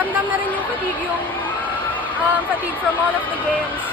ramdam na rin yung fatigue from all of the games.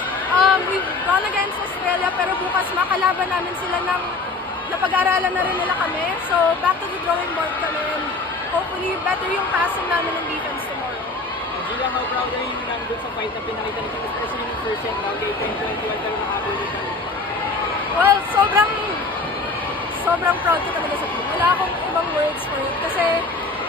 We've gone against Australia, pero bukas makalaban namin sila ng napag-aralan na rin nila kami. So, back to the drawing board kami, and hopefully, better yung passing namin ng defense tomorrow. Gila, how proud are you nandun sa fight na pinakita nito, especially yung first set, round 8, 10-21, pero nakabulit ka? Well, sobrang proud ko talaga sa team. Wala akong ibang words for it. Kasi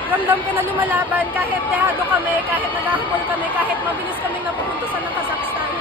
ramdam ko na lumalaban kahit dehado kami, kahit naghahabol kami, kahit mabilis kaming napupuntusan ng Kazakhstan.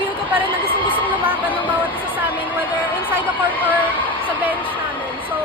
Feel ko pa rin na gustong lumaban ng bawat isa sa amin, whether inside the court or sa bench namin. So,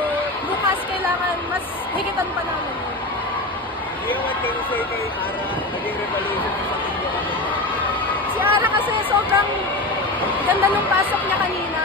bukas kailangan mas higitan pa namin. Hindi what can you say kay Ara, naging revolution sa team niya kami? Si Ara kasi sobrang ganda nung pasok niya kanina.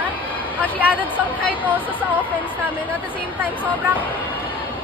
She added some height also sa offense namin. At the same time,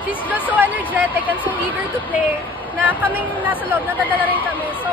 she's just so energetic and so eager to play na kaming nasa loob, nadadala rin kami. So,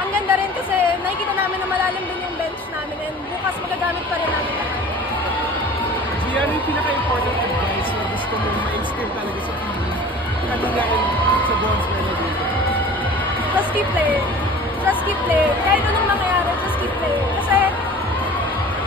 ang ganda rin kasi nakikita namin na malalim din yung bench namin and bukas magagamit pa rin namin lahat. Gian, yung pinaka-important advice na gusto mong ma-instill talaga sa team kanina sa bronze medal dito? Just keep playing. Just keep playing. Kahit anong mangyayari, just keep playing. Kasi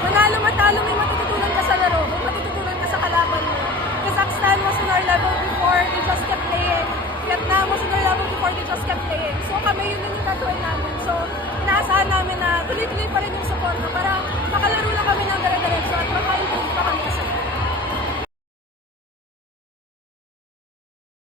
manalo, matalo, may matututunan ka sa laro. May matututunan ka sa kalaban mo. Kazakhstan was on our level before. We just kept playing. Vietnam was on our level